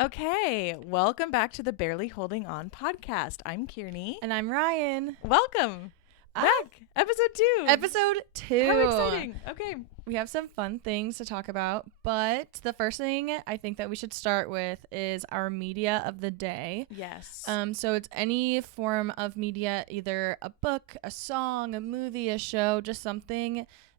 Okay, welcome back to the Barely Holding On podcast. I'm Kierney. And I'm Ryan. Welcome back. Episode 2. Episode 2. How exciting. Okay. We have some fun things to talk about, but the first thing I think that we should start with is our media of the day. Yes. So it's any form of media, either a book, a song, a movie, a show, just something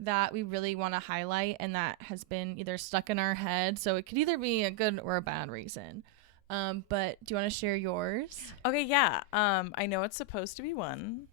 that we really want to highlight and that has been either stuck in our head. So it could either be a good or a bad reason. But do you want to share yours? Okay, yeah. I know it's supposed to be one,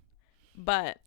but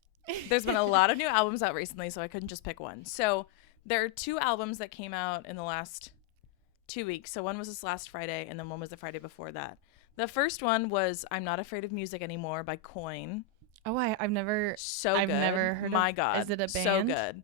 there's been a lot of new albums out recently, so I couldn't just pick one. So there are 2 albums that came out in the last 2 weeks. So one was this last Friday, and then one was the Friday before that. The first one was I'm Not Afraid of Music Anymore by Coin. Oh, I've never I've good. Never heard My of, God. Is it a band? So good.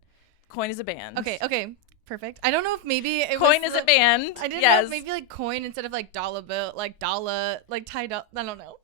Coin is a band. Okay. Perfect. I don't know if maybe it Coin was is a band. I didn't know if maybe like coin instead of like dollar bill, like dollar, like tied up. I don't know.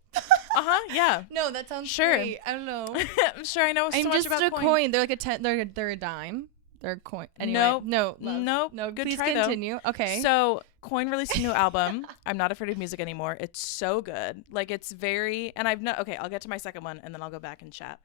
Yeah. No, that sounds sure. great. I don't know. I'm sure I know so I'm much just about a coin. coin. They're like a they're a dime. They're a coin. Anyway, no. Good Please try, continue. Though. Okay. So Coin released a new album. I'm Not Afraid of Music Anymore. It's so good. Like it's very, and I'll get to my second one and then I'll go back and chat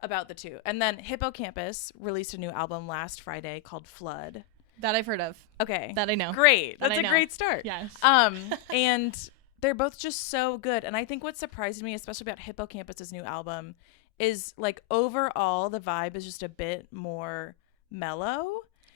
about the 2. And then Hippocampus released a new album last Friday called Flood. That I've heard of. Okay. That I know. Great. That's a great start. Yes. And they're both just so good. And I think what surprised me, especially about Hippocampus's new album, is like overall the vibe is just a bit more mellow.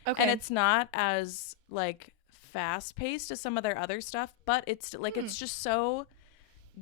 Okay. And it's not as like fast paced as some of their other stuff, but it's like it's just so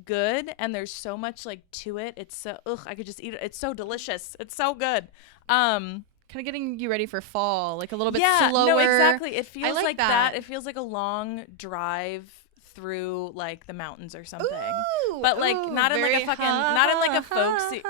good and there's so much like to it. It's so I could just eat it. It's so delicious. It's so good. Kind of getting you ready for fall, like a little bit slower. No, exactly. It feels like that. It feels like a long drive through like the mountains or something. Ooh, but like not in like a fucking not in like a folksy,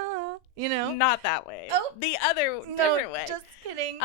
you know, not that way. Oh, the other different way. Just kidding.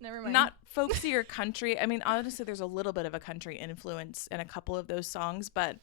Never mind. Not folksy or country. I mean, honestly, there's a little bit of a country influence in a couple of those songs, but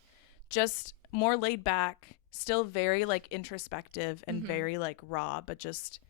just more laid back, still very like introspective and very like raw, but just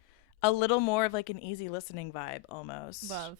a little more of like an easy listening vibe almost. Love.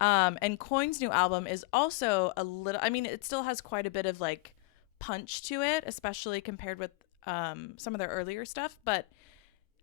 And Coin's new album is also a little, I mean, it still has quite a bit of like punch to it, especially compared with some of their earlier stuff. But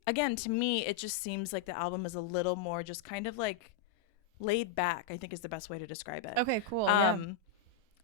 again, to me, it just seems like the album is a little more just kind of like laid back, I think is the best way to describe it. Okay, cool.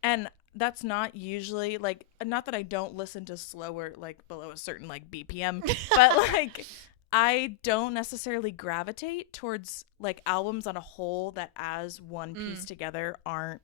And that's not usually like, not that I don't listen to slower, like below a certain like BPM, but like I don't necessarily gravitate towards like albums on a whole that as one piece together aren't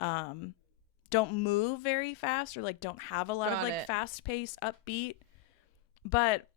don't move very fast or like don't have a lot of like fast paced upbeat. But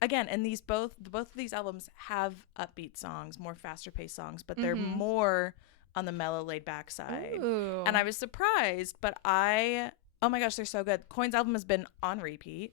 again, and both of these albums have upbeat songs, more faster paced songs, but they're more on the mellow laid back side. Ooh. And I was surprised, but oh my gosh, they're so good. Coin's album has been on repeat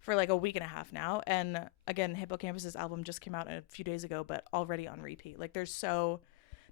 for like a week and a half now, and again, Hippocampus's album just came out a few days ago, but already on repeat. Like they're so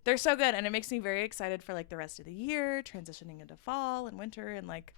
good, and it makes me very excited for like the rest of the year, transitioning into fall and winter and like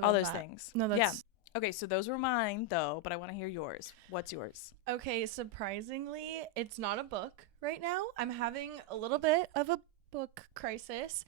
all those things. No, that's Okay, so those were mine though, but I want to hear yours. What's yours? Okay, surprisingly, it's not a book right now. I'm having a little bit of a book crisis.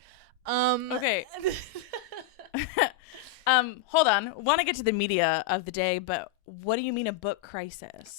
Okay. Hold on. Want to get to the media of the day, but what do you mean a book crisis?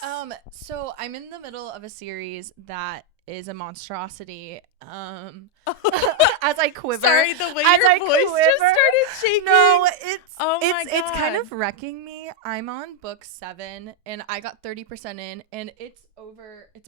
So I'm in the middle of a series that is a monstrosity. As I quiver. Sorry, the way your voice just started shaking. No, it's kind God. of wrecking me. I'm on book 7 and I got 30% in and it's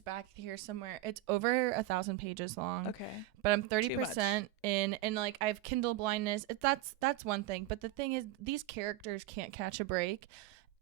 back here somewhere. It's over 1,000 pages long. Okay. But I'm 30% in and like I have Kindle blindness. That's one thing. But the thing is these characters can't catch a break.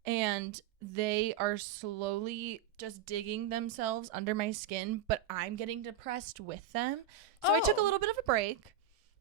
And they are slowly just digging themselves under my skin, but I'm getting depressed with them. So I took a little bit of a break.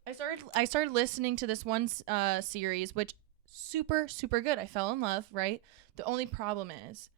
I started listening to this one series, which super, super good. I fell in love, right? The only problem is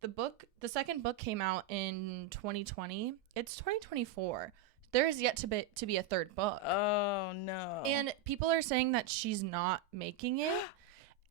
the second book came out in 2020. It's 2024. There is yet to be a third book. Oh, no. And people are saying that she's not making it.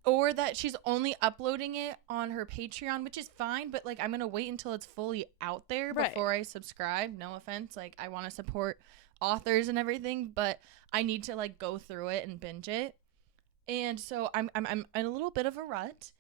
Or that she's only uploading it on her Patreon, which is fine, but like I'm gonna wait until it's fully out there before I subscribe. No offense, like I want to support authors and everything, but I need to like go through it and binge it. And so I'm in a little bit of a rut.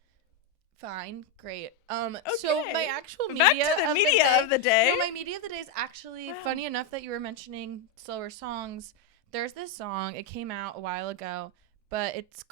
Fine, great. So my actual media back to the media of the day. No, my media of the day is actually funny enough that you were mentioning slower songs. There's this song. It came out a while ago, but it's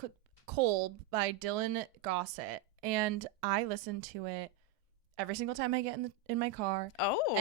Cole by Dylan Gossett, and I listen to it every single time I get in my car. Oh,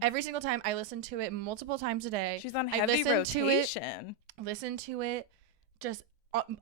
every single time. I listen to it multiple times a day. She's on heavy rotation. Listen to it just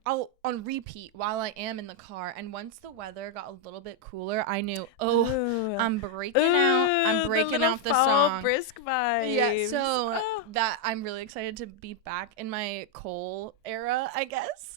on repeat while I am in the car. And once the weather got a little bit cooler, I knew, I'm breaking out. I'm breaking out the song. Brisk vibes. Yeah, so that I'm really excited to be back in my Cole era, I guess.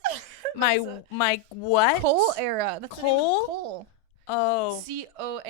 my what? Cole era. That's Cole? Cole. Oh. Coal.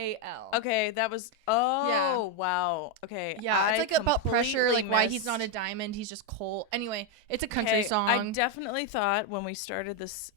Okay, that was. Oh, yeah. Wow. Okay. Yeah, it's like about pressure, like why he's not a diamond, he's just coal. Anyway, it's a country song. I definitely thought when we started this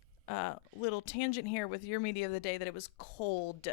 little tangent here with your media of the day that it was cold.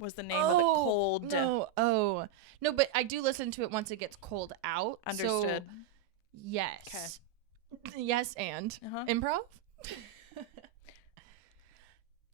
Was the name of the cold? No, but I do listen to it once it gets cold out. Understood. So, yes. Okay. Yes, and improv.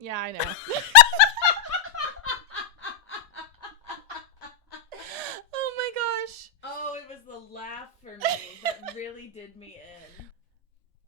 Yeah, I know. Oh, it was the laugh for me that really did me in.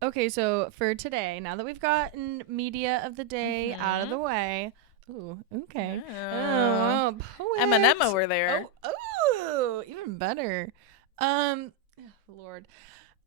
Okay, so for today, now that we've gotten media of the day out of the way. Ooh, okay. Oh, poet. Eminem over there. Oh, even better. Lord.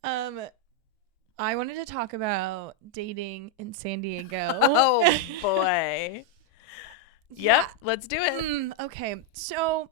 I wanted to talk about dating in San Diego. Oh, boy. Yeah. Yep, let's do it. Okay, so...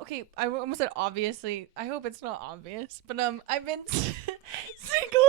okay, I almost said obviously. I hope it's not obvious, but I've been single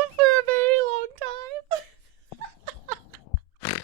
for a very long time.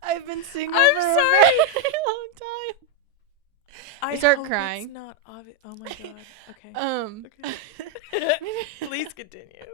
I've been single for a very long time. I start crying. It's not obvious. Oh my god. Okay. Please continue.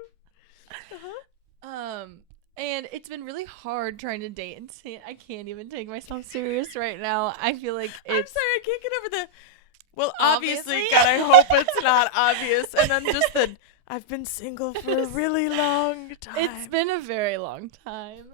And it's been really hard trying to date and say I can't even take myself serious right now. I feel like it's... I'm sorry, I can't get over the... Well, obviously, God, I hope it's not obvious. And then just the... I've been single for a really long time. It's been a very long time.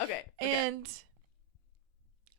Okay. And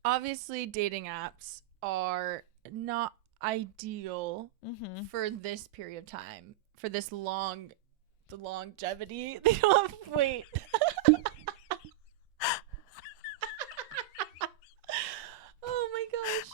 obviously dating apps are not ideal for this period of time. For this the longevity. They don't have wait. Oh my gosh.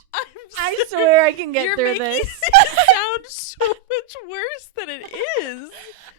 I swear I can get through this. It sound so much worse than it is.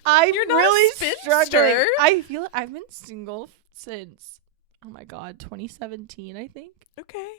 You're not really struggling. I feel I've been single since 2017, I think. Okay.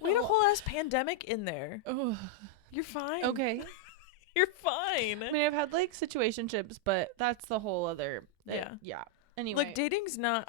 We had a whole ass pandemic in there. Oh. You're fine. Okay. You're fine. I mean, I've had like situationships, but that's the whole other. Yeah. Anyway, look, dating's not.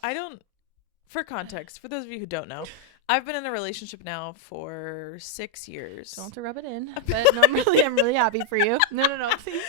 For context, for those of you who don't know, I've been in a relationship now for 6 years. Don't have to rub it in, but no, I'm really happy for you. No, please.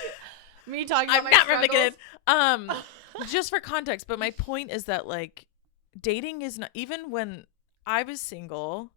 Me talking about my struggles. I'm not rubbing it in. Just for context, but my point is that like, dating is not even when I was single.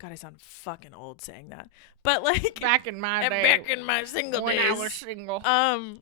God, I sound fucking old saying that. But like back in my single when days. I was single. Oh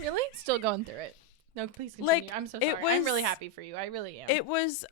really? Still going through it. No, please continue. Like, I'm so sorry. I'm really happy for you. I really am. It was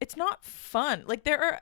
it's not fun. Like there are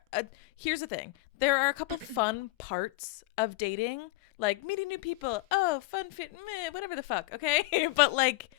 here's the thing. There are a couple fun parts of dating, like meeting new people. Oh, fun fit, meh, whatever the fuck, okay? But like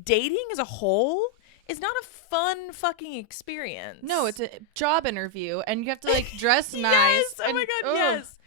dating as a whole is not a fun fucking experience. No, it's a job interview, and you have to like dress nice. Yes, oh my god, yes.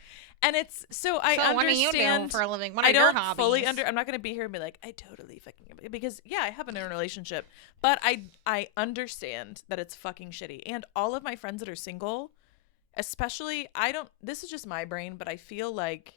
And it's so I understand. What do you do for a living? What are I your don't hobbies? fully I'm not gonna be here and be like I totally fucking because yeah, I have been in a relationship, but I understand that it's fucking shitty. And all of my friends that are single, especially this is just my brain, but I feel like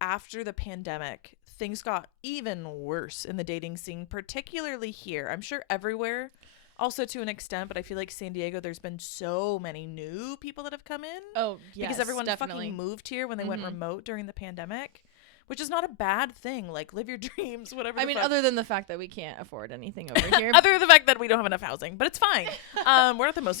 after the pandemic, things got even worse in the dating scene, particularly here. I'm sure everywhere, also to an extent, but I feel like San Diego, there's been so many new people that have come in. Oh, yes, because everyone definitely fucking moved here when they went remote during the pandemic, which is not a bad thing. Like, live your dreams, whatever. I mean, other than the fact that we can't afford anything over here. Other than the fact that we don't have enough housing, but it's fine. We're not the most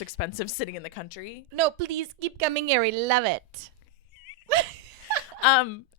expensive city in the country. No, please keep coming here. We love it.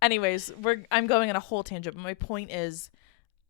Anyways, I'm going on a whole tangent, but my point is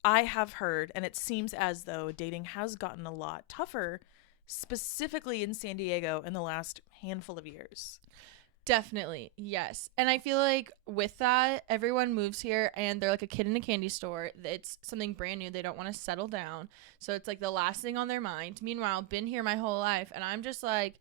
I have heard, and it seems as though dating has gotten a lot tougher, specifically in San Diego in the last handful of years. Definitely, yes. And I feel like with that, everyone moves here and they're like a kid in a candy store. It's something brand new. They don't want to settle down. So it's like the last thing on their mind. Meanwhile, been here my whole life. And I'm just like,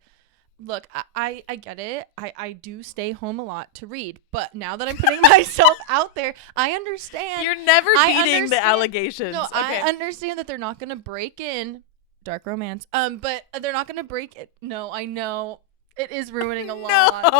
look, I get it. I do stay home a lot to read. But now that I'm putting myself out there, I understand. You're never beating the allegations. No, okay. I understand that they're not going to break in. Dark romance. But they're not going to break it. No, I know. It is ruining a lot.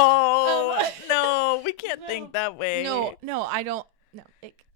No, we can't think that way. No, I don't. No.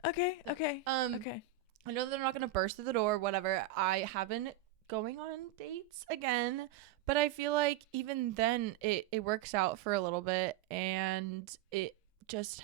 Okay. Okay. I know they're not gonna burst through the door. Whatever. I haven't going on dates again, but I feel like even then it works out for a little bit, and it just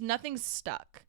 nothing's stuck.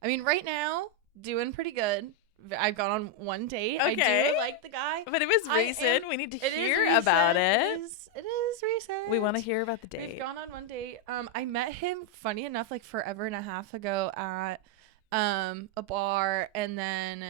I mean, right now doing pretty good. I've gone on one date. Okay. I do like the guy. But it was recent. We need to hear recent. about it. It is recent. We want to hear about the date. We've gone on one date. I met him, funny enough, like forever and a half ago at a bar, and then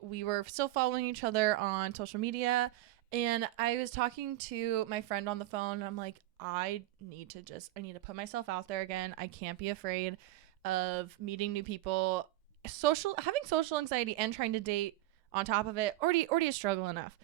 we were still following each other on social media. And I was talking to my friend on the phone, and I'm like, I need to put myself out there again. I can't be afraid of meeting new people. Having social anxiety and trying to date on top of it already a struggle enough.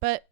But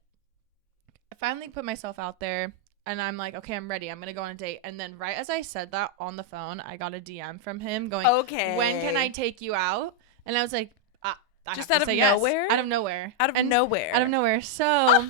I finally put myself out there, and I'm like, okay, I'm ready. I'm gonna go on a date. And then right as I said that on the phone, I got a DM from him going, okay, when can I take you out? And I was like, just out of nowhere? Out of nowhere. Out of nowhere. So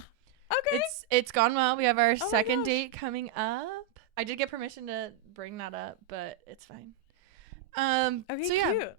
okay, it's gone well. We have our second date coming up. I did get permission to bring that up, but it's fine. Okay, so yeah. cute.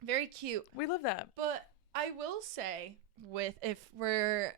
Very cute. We love that. But I will say, if we're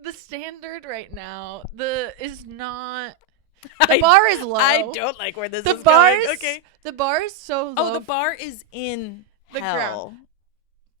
the standard right now, is not the bar is low. I don't like where this is going. Okay. The bar is so low. Oh, the bar is in the hell.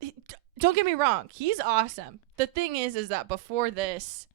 ground. Don't get me wrong. He's awesome. The thing is that before this,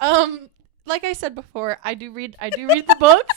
like I said before, I do read the books.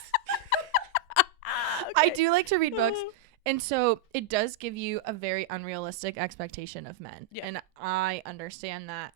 Okay. I do like to read books. And so it does give you a very unrealistic expectation of men. Yeah. And I understand that.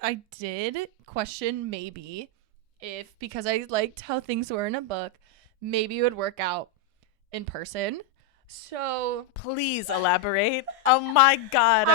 I did question maybe if, because I liked how things were in a book, maybe it would work out in person. So please elaborate. Oh my God.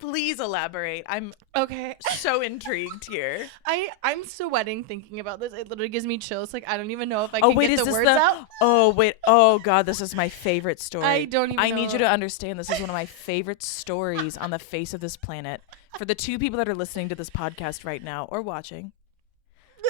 Please elaborate. I'm okay. So intrigued here. I'm sweating thinking about this. It literally gives me chills. Like, I don't even know if I can get the words out. Oh, wait. Oh, God. This is my favorite story. I don't even know. I need you to understand this is one of my favorite stories on the face of this planet. For the two people that are listening to this podcast right now or watching,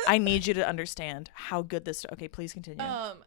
I need you to understand how good this... Okay, please continue.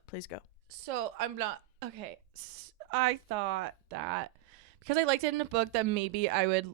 Please go. So, I'm not... Okay. I thought that... Because I liked it in a book that maybe I would,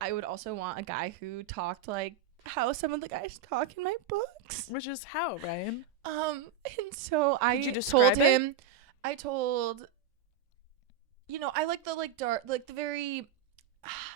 I would also want a guy who talked like how some of the guys talk in my books. Which is how, Ryan? And so I told him, I like the dark, like the very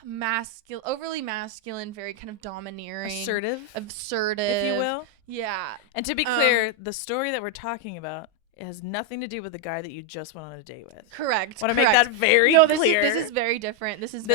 masculine, overly masculine, very kind of domineering. Assertive, if you will. Yeah. And to be clear, the story that we're talking about, it has nothing to do with the guy that you just went on a date with. Correct. Want to make that very clear. This is very different. This was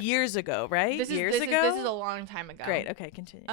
years ago, right? This is a long time ago. Great. Okay, continue.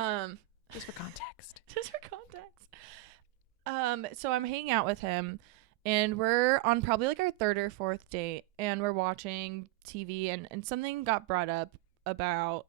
Just for context. So I'm hanging out with him, and we're on probably like our third or fourth date, and we're watching TV, and something got brought up about,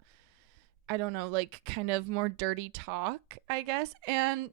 I don't know, like kind of more dirty talk, I guess, and...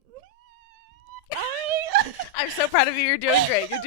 I'm so proud of you. You're doing great. Keep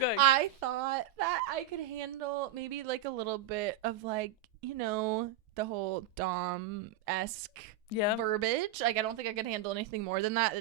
going. I thought that I could handle maybe like a little bit of like, the whole Dom-esque verbiage. Like, I don't think I could handle anything more than that.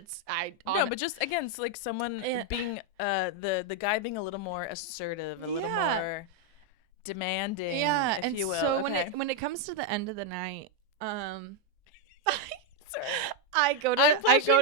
No, but just again, it's like someone being the guy being a little more assertive, a little more demanding, if you will. So when it comes to the end of the night, I go to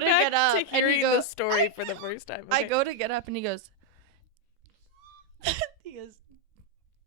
get up, and he goes the story for the first time. Okay. I go to get up, and he goes,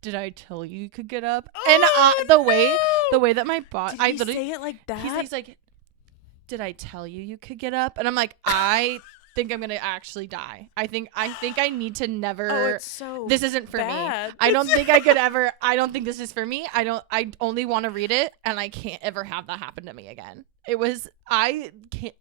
"Did I tell you could get up?" And the way that my body, say it like that. He's like, "Did I tell you could get up?" And I'm like, I think I'm gonna actually die. I think I need to never. Oh, it's so this isn't for bad. me. I don't think I could ever. I don't think this is for me. I only want to read it, and I can't ever have that happen to me again. It was. I can't.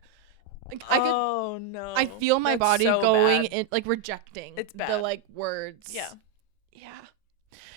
I could. Oh no. I feel my That's body so going bad. in, like rejecting. It's bad. The like words. Yeah. Yeah.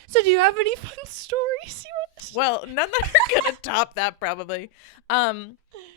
So do you have any fun stories you want to share? Well, none that are gonna top that probably.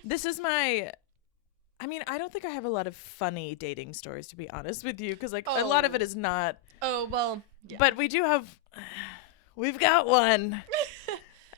This is my. I mean, I don't think I have a lot of funny dating stories, to be honest with you, because like a lot of it is not. Oh well. Yeah. But we do have. We've got one,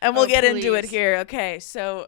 and we'll get into it please. here. Okay, so,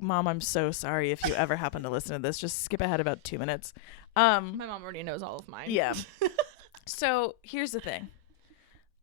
Mom, I'm so sorry if you ever happen to listen to this. Just skip ahead about 2 minutes. My mom already knows all of mine. Yeah. So here's the thing.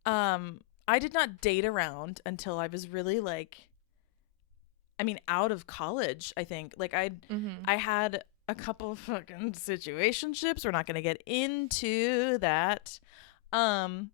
I did not date around until I was really out of college, I think. Like I had a couple fucking situationships. We're not going to get into that.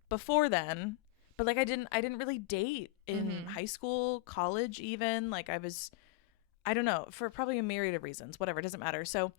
Before then, but like I didn't really date in high school, college even. Like I don't know, for probably a myriad of reasons, whatever, it doesn't matter. So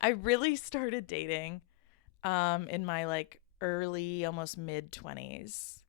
I really started dating in my like early, almost mid 20s.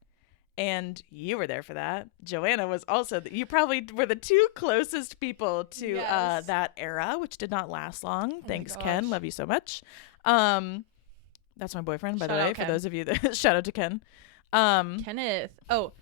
And you were there for that. Joanna was also. You probably were the two closest people to that era, which did not last long. Thanks, Ken. Love you so much. That's my boyfriend, by the way. For those of you that shout out to Ken. Kenneth. Oh,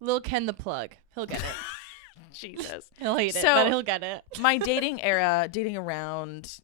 Lil Ken the plug. He'll get it. Jesus. He'll hate it, but he'll get it. My dating era, dating around.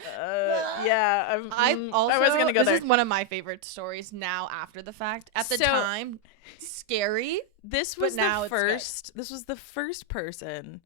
Yeah, I was gonna go there. This is one of my favorite stories now after the fact. At the time, scary. This was This was the first person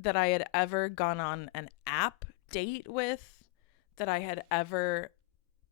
that I had ever gone on an app date with, that I had ever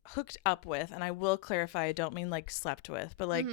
hooked up with, and I will clarify, I don't mean like slept with, but like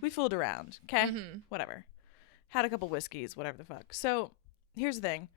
we fooled around. Okay, whatever. Had a couple whiskeys, whatever the fuck. So here's the thing,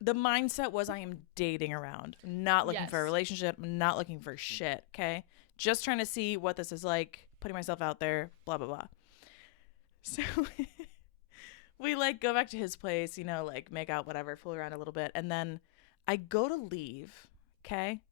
the mindset was I am dating around, not looking for a relationship, not looking for shit, okay? Just trying to see what this is like, putting myself out there, blah, blah, blah. So we like go back to his place, you know, like make out, whatever, fool around a little bit. And then I go to leave, okay?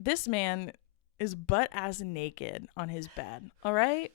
This man is butt-ass naked on his bed, all right?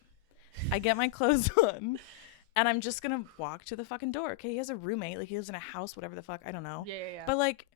I get my clothes on. And I'm just going to walk to the fucking door. Okay, he has a roommate. Like, he lives in a house, whatever the fuck. I don't know. Yeah. But, like,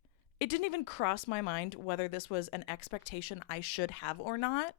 it didn't even cross my mind whether this was an expectation I should have or not.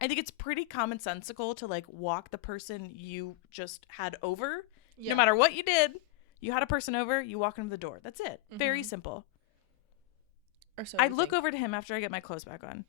I think it's pretty commonsensical to, like, walk the person you just had over. Yeah. No matter what you did, you had a person over, you walk into the door. That's it. Very simple. Or so I look over to him after I get my clothes back on.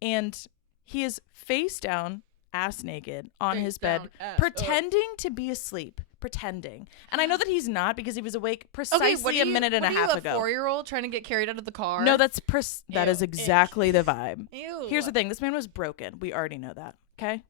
And he is face down, ass naked on his bed, pretending to be asleep, pretending. And I know that he's not, because he was awake precisely a minute and a half ago. 4-year-old trying to get carried out of the car? No, that is exactly the vibe. Ew. Here's the thing, this man was broken. We already know that. Okay,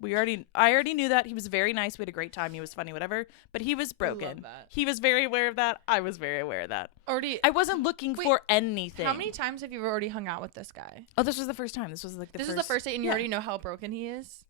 I already knew that. He was very nice. We had a great time. He was funny, whatever. But he was broken. I love that. He was very aware of that. I was very aware of that. I wasn't looking for anything. How many times have you already hung out with this guy? Oh, this was the first time. This was like This is the first date, and you already know how broken he is?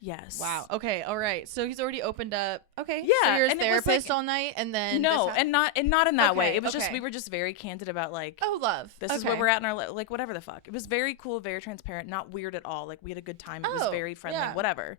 Yes. Wow. Okay. All right. So he's already opened up. Okay. Yeah. So you're a and therapist all night, and then and not in that way. It was just we were just very candid about like, oh, love. This is where we're at in our like whatever the fuck. It was very cool, very transparent, not weird at all. Like we had a good time. It was very friendly. Yeah. Whatever.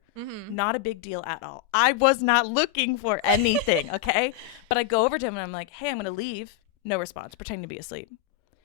Not a big deal at all. I was not looking for anything. Okay. But I go over to him and I'm like, hey, I'm gonna leave. No response. Pretending to be asleep.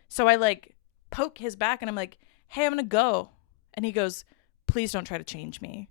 So I like poke his back and I'm like, hey, I'm gonna go. And he goes, please don't try to change me.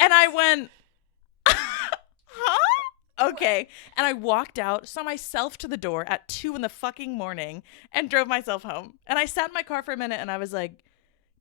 And I went, huh? Okay. And I walked out, saw myself to the door at 2 in the fucking morning, and drove myself home. And I sat in my car for a minute and I was like,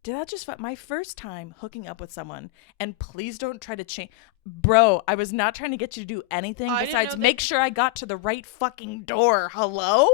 did that just my first time hooking up with someone? And please don't try to change. Bro, I was not trying to get you to do anything besides make sure I got to the right fucking door. Hello?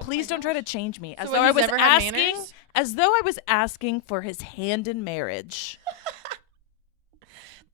Please don't try to change me. As though I was asking for his hand in marriage.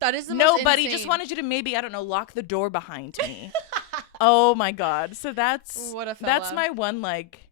That is the most Nobody insane. Just wanted you to maybe, I don't know, lock the door behind me. Oh my God. So that's my one, like,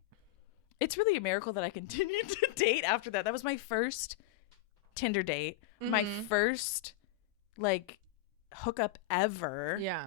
it's really a miracle that I continued to date after that. That was my first Tinder date. My first, like, hookup ever. Yeah.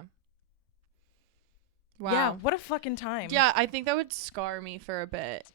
Wow. Yeah, what a fucking time. Yeah, I think that would scar me for a bit.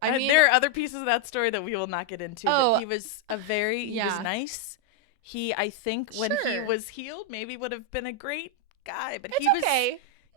I mean, there are other pieces of that story that we will not get into. Oh, but he was he was nice. He, I think, when he was healed, maybe would have been a great guy. But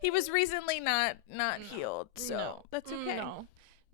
he was recently not healed, so that's okay.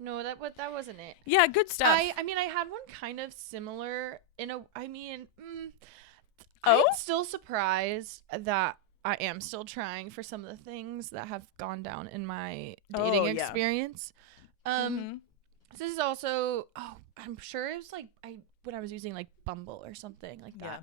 No, that wasn't it. Yeah, good stuff. I mean, I had one kind of similar Oh? I'm still surprised that I am still trying for some of the things that have gone down in my dating experience. This is also, I'm sure it was like when I was using like Bumble or something like that.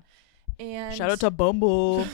And shout out to Bumble.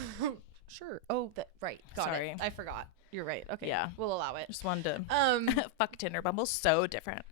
Sure. Oh, right. Got it. I forgot. You're right. Okay. Yeah. We'll allow it. Just wanted to fuck Tinder. Bumble's so different.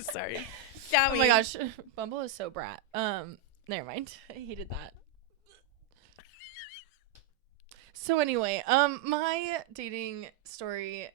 Sorry. Oh my gosh. Bumble is so brat. Never mind. I hated that. So anyway, my dating story,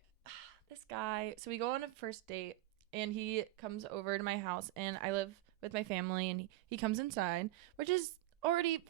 this guy, so we go on a first date and he comes over to my house and I live with my family and he comes inside, which is already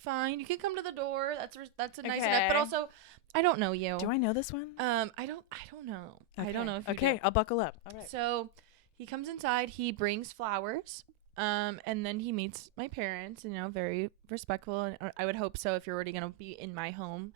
fine. You can come to the door. That's a nice enough, but also I don't know you. Do I know this one? I don't know. Okay. I don't know if you do. I'll buckle up. All right. So he comes inside, he brings flowers. And then he meets my parents, very respectful. And I would hope so if you're already going to be in my home.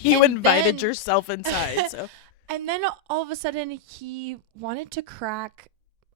You invited yourself inside. So. And then all of a sudden he wanted to crack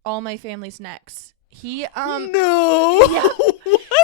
all my family's necks. He, no. Yeah.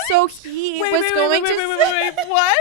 So he was going to. Wait. What?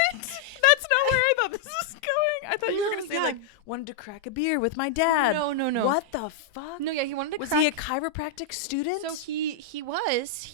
That's not where I thought this was going. I thought you were going to say, wanted to crack a beer with my dad. No. What the fuck? No, yeah, he wanted to Was he a chiropractic student? So he was.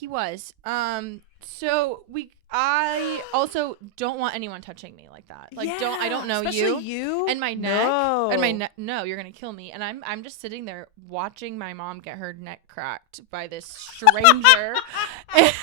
So I also don't want anyone touching me like that. Like, I don't know you. And my neck. No. And my neck. No, you're going to kill me. And I'm just sitting there watching my mom get her neck cracked by this stranger. And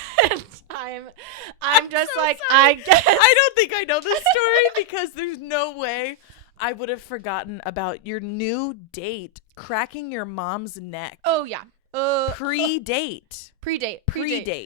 I'm just so like, sorry. I guess. I don't think I know this story because there's no way I would have forgotten about your new date cracking your mom's neck. Oh, yeah. Pre-date.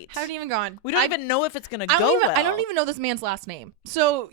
Haven't even gone. We don't even know if it's going to go well. I don't even know this man's last name. So,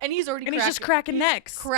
and he's already he's just cracking necks. So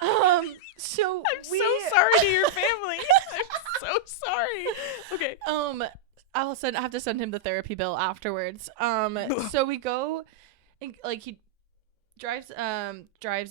I'm so sorry to your family. I'm so sorry. Okay. I have to send him the therapy bill afterwards. So we go, and, like, he drives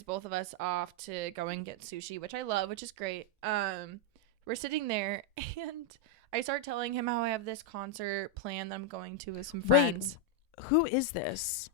both of us off to go and get sushi, which I love, which is great. We're sitting there and I start telling him how I have this concert plan that I'm going to with some friends. Wait, who is this?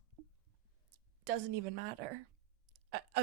Doesn't even matter.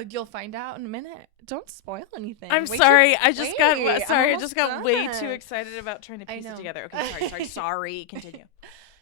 You'll find out in a minute. Don't spoil anything. I'm sorry. I just got way too excited about trying to piece it together. Okay, sorry. Continue.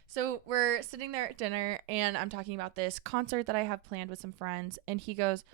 So we're sitting there at dinner and I'm talking about this concert that I have planned with some friends and he goes,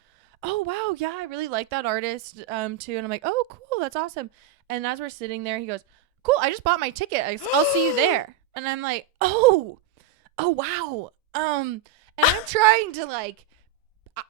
"Oh, wow, yeah, I really like that artist too." And I'm like, "Oh, cool, that's awesome." And as we're sitting there, he goes, "Cool, I just bought my ticket. I'll see you there." And I'm like, "Oh, wow." And I'm trying to like,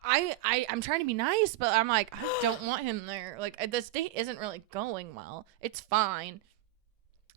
I'm trying to be nice, but I'm like, I don't want him there. Like, this date isn't really going well. It's fine.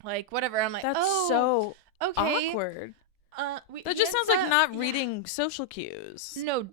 Like, whatever. I'm like, that's so okay. Awkward. That just sounds like not reading social cues. No.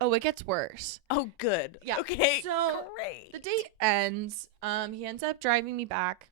It gets worse. Oh, good. Yeah. Okay. So great. The date ends. He ends up driving me back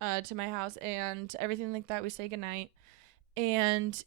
to my house and everything like that. We say goodnight. And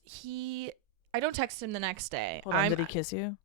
I don't text him the next day. Hold on, did he kiss you?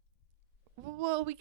Well, we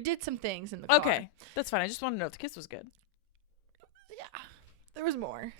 did some things in the car. Okay. That's fine. I just want to know if the kiss was good. Yeah. There was more.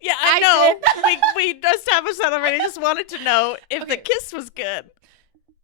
Yeah, I know. we just have a celebrate. I just wanted to know if the kiss was good.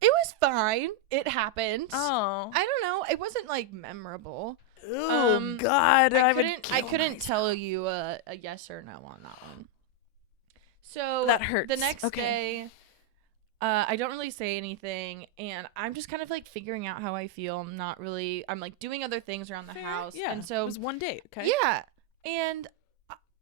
It was fine. It happened. Oh. I don't know. It wasn't like memorable. Oh God. I couldn't tell you a yes or no on that one. So that hurts. The next day, I don't really say anything, and I'm just kind of like figuring out how I feel. I'm like doing other things around the house. Yeah. And so it was one date. Okay. Yeah. And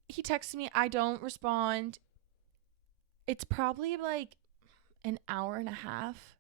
he texts me. I don't respond. It's probably like an hour and a half.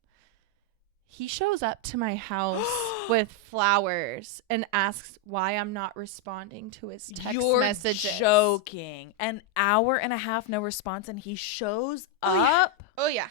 He shows up to my house with flowers and asks why I'm not responding to his text messages. You're joking. An hour and a half, no response, and he shows up? Oh, yeah.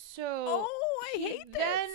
So Oh, I hate this. then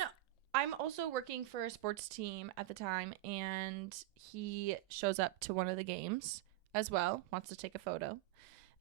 I'm also working for a sports team at the time, and he shows up to one of the games as well, wants to take a photo.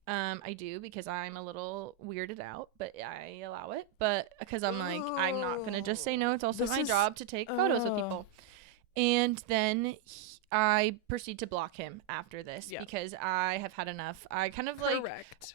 I do because I'm a little weirded out, but I allow it. But because I'm like, I'm not going to just say no. It's also my job to take photos with people. And then I proceed to block him after this because I have had enough. I kind of like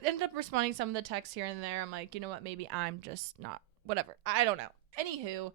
ended up responding to some of the texts here and there. I'm like, you know what? Maybe I'm just not, whatever. I don't know. Anywho,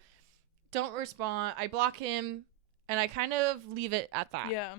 don't respond. I block him and I kind of leave it at that. Yeah.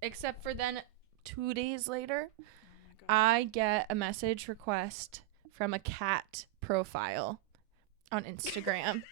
Except for then 2 days later, I get a message request from a cat profile on Instagram.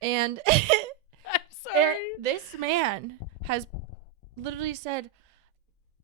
And I'm sorry. This man has literally said,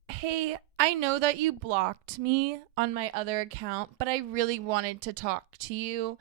hey, I know that you blocked me on my other account, but I really wanted to talk to you.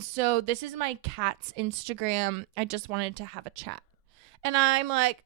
So this is my cat's Instagram. I just wanted to have a chat. And I'm like,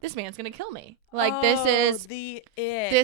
this man's gonna kill me. Like, this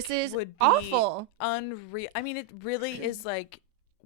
is awful. Unreal. I mean, it really is like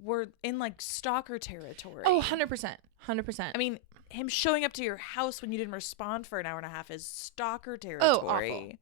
we're in like stalker territory. Oh, 100%. 100%. I mean, him showing up to your house when you didn't respond for an hour and a half is stalker territory. Oh, awful.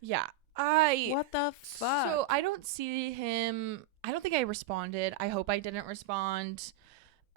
Yeah. What the fuck? So I don't see him. I don't think I responded. I hope I didn't respond.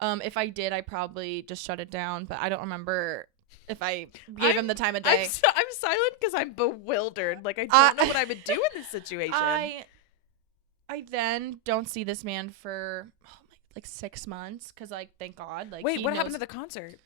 If I did, I probably just shut it down, but I don't remember if I gave him the time of day. I'm silent because I'm bewildered. Like, I don't know what I would do in this situation. I then don't see this man for like 6 months because, like, thank God. Like, wait, what happened to the concert?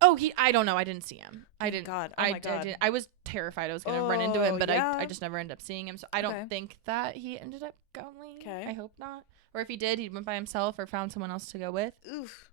Oh, I don't know. I didn't see him. I didn't. God. Oh my God. I was terrified I was going to run into him, but I just never ended up seeing him. So I don't think that he ended up going. Okay. I hope not. Or if he did, he went by himself or found someone else to go with. Oof.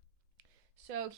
So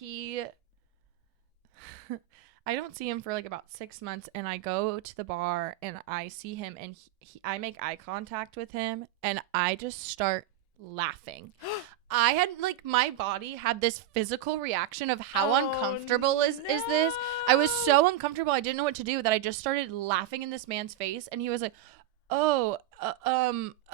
I don't see him for like about 6 months, and I go to the bar and I see him, and I make eye contact with him, and I just start laughing. I had like, my body had this physical reaction of how uncomfortable is this. I was so uncomfortable. I didn't know what to do that I just started laughing in this man's face, and he was like, and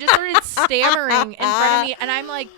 just started stammering in front of me, and I'm like,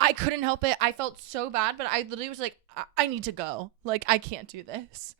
I couldn't help it. I felt so bad, but I literally was like, I need to go. Like, I can't do this.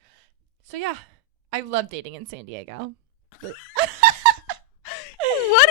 So yeah, I love dating in San Diego. What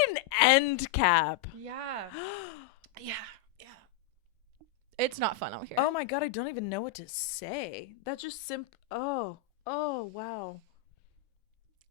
an end cap. Yeah. Yeah. It's not fun out here. Oh my God, I don't even know what to say. That's just oh, wow.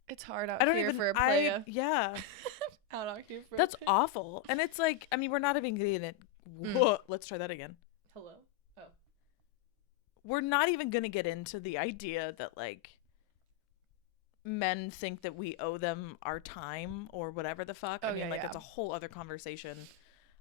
It's hard out here for a playa. Yeah. Out here for That's awful. And it's like, I mean, we're not even getting it. Let's try that again. Hello? Oh. We're not even going to get into the idea that, like, men think that we owe them our time or whatever the fuck. I mean, it's a whole other conversation.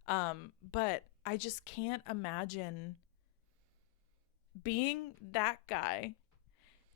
But I just can't imagine being that guy.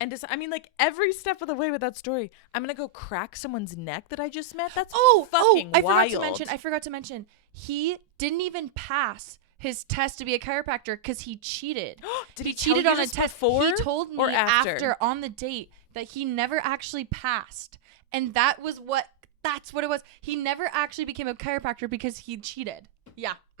And I mean, like, every step of the way with that story, I'm going to go crack someone's neck that I just met. That's fucking wild. I forgot to mention, he didn't even pass his test to be a chiropractor because he cheated. Did he cheated on a test before? He told me or after on the date that he never actually passed. And that's what it was. He never actually became a chiropractor because he cheated. Yeah.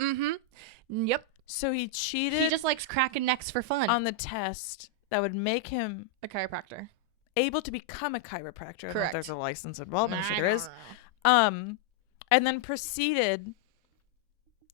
Mm-hmm. Yep. So he cheated. He just likes cracking necks for fun. On the test that would make him a chiropractor. Able to become a chiropractor. Correct. There's a license involved. I'm sure there is. And then proceeded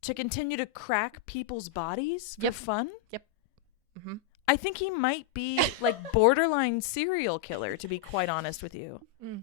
to continue to crack people's bodies for fun. Yep. Mm-hmm. I think he might be like borderline serial killer, to be quite honest with you. Mm.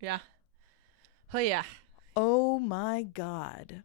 Yeah. Oh yeah. Oh my God.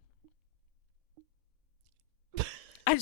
I'm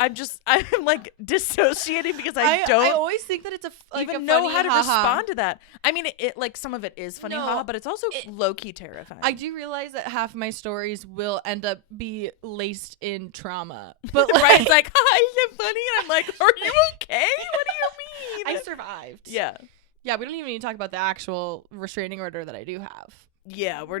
like dissociating because I always think that it's even know how to respond to that. I mean, it like some of it is funny, but it's also low key terrifying. I do realize that half my stories will end up be laced in trauma, but Ryan's like, isn't it funny? And I'm like, are you okay? What do you mean? I survived. Yeah. Yeah, we don't even need to talk about the actual restraining order that I do have. Yeah, we're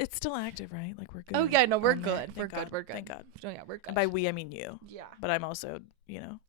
it's still active, right? Like, we're good. Oh yeah, no, we're good. We're good. Thank God. Oh yeah, we're good. And by we, I mean you. Yeah. But I'm also, No,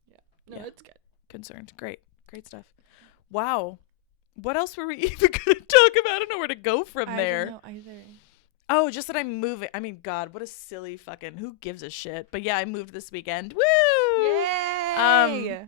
it's good. Concerned. Great stuff. Wow. What else were we even gonna talk about? I don't know where to go from there. I don't know either. Oh, just that I'm moving. I mean, God, what a silly fucking, who gives a shit? But yeah, I moved this weekend. Woo! Yay!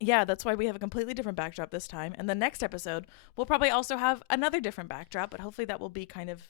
Yeah, that's why we have a completely different backdrop this time. And the next episode, we'll probably also have another different backdrop, but hopefully that will be kind of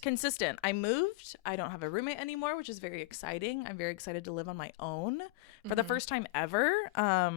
consistent. I moved. I don't have a roommate anymore, which is very exciting. I'm very excited to live on my own for the first time ever. Oh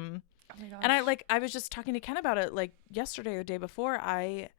my gosh. And I was just talking to Ken about it like yesterday or day before. I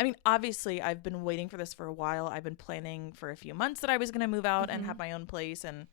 mean, obviously I've been waiting for this for a while. I've been planning for a few months that I was going to move out and have my own place, and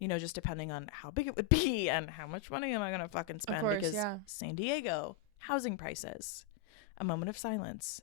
you know, just depending on how big it would be and how much money am I going to fucking spend, because San Diego housing prices. A moment of silence.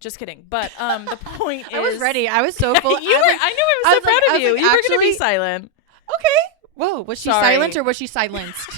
Just kidding. But the point is, I was ready. I was so full. I knew I was so proud of you. You were going to be silent. Okay. Whoa, was she silent or was she silenced?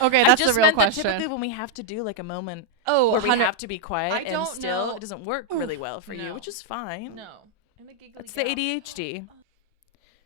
Okay, that's the real question. Typically, when we have to do like a moment where we have to be quiet and still, know. It doesn't work really well for you, which is fine. No, I'm a giggly It's the ADHD.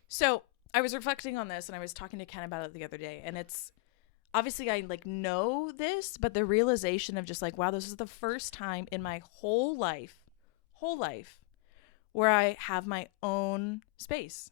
So I was reflecting on this, and I was talking to Ken about it the other day, and it's obviously I like know this, but the realization of just like, wow, this is the first time in my whole life, where I have my own space.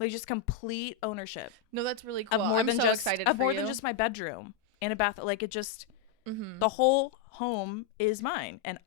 Like just complete ownership. No, that's really cool. I'm so excited for more you. than just my bedroom and a bath. Like it just, the whole home is mine, and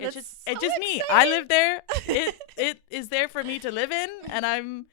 it's just me. I live there. It is there for me to live in, and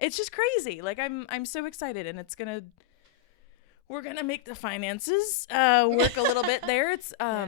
it's just crazy. Like I'm so excited, and we're gonna make the finances work a little bit there. It's I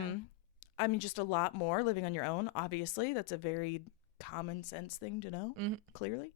mean, just a lot more living on your own. Obviously, that's a very common sense thing to know. Clearly.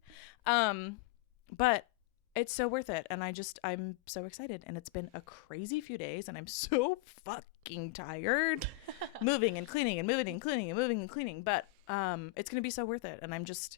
But it's so worth it, and I'm so excited, and it's been a crazy few days, and I'm so fucking tired moving and cleaning and moving and cleaning and moving and cleaning, but it's gonna be so worth it, and I'm just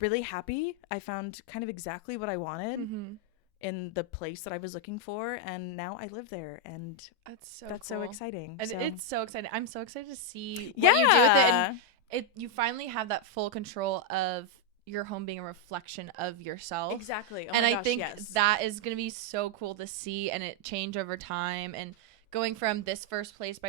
really happy. I found kind of exactly what I wanted in the place that I was looking for, and now I live there, and that's cool. So exciting. And so. It's so exciting. I'm so excited to see what you do with it, and you finally have that full control of your home being a reflection of yourself. Exactly. And I think that is going to be so cool to see, and it change over time, and going from this first place by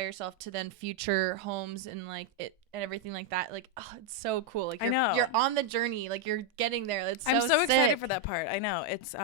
yourself to then future homes and like it and everything like that. Like, oh, it's so cool. Like you're on the journey, like you're getting there. I'm so excited for that part. I know it's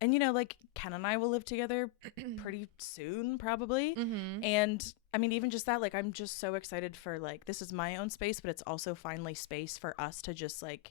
and you know, like Ken and I will live together pretty soon probably. And I mean, even just that, like, I'm just so excited for like, this is my own space, but it's also finally space for us to just like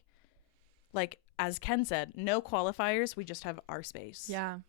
as Ken said, no qualifiers. We just have our space. Yeah.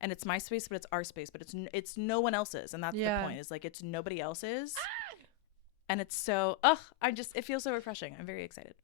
And it's my space, but it's our space, but it's no one else's. And that's the point, is like, it's nobody else's. And it's so, it feels so refreshing. I'm very excited.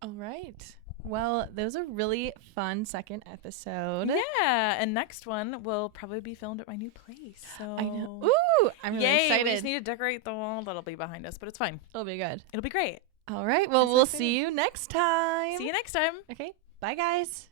All right. Well, that was a really fun second episode. Yeah, and next one will probably be filmed at my new place. So I know. Ooh, I'm really excited. We just need to decorate the wall that'll be behind us, but it's fine. It'll be good. It'll be great. All right. Well, we'll see you next time. See you next time. Okay. Bye, guys.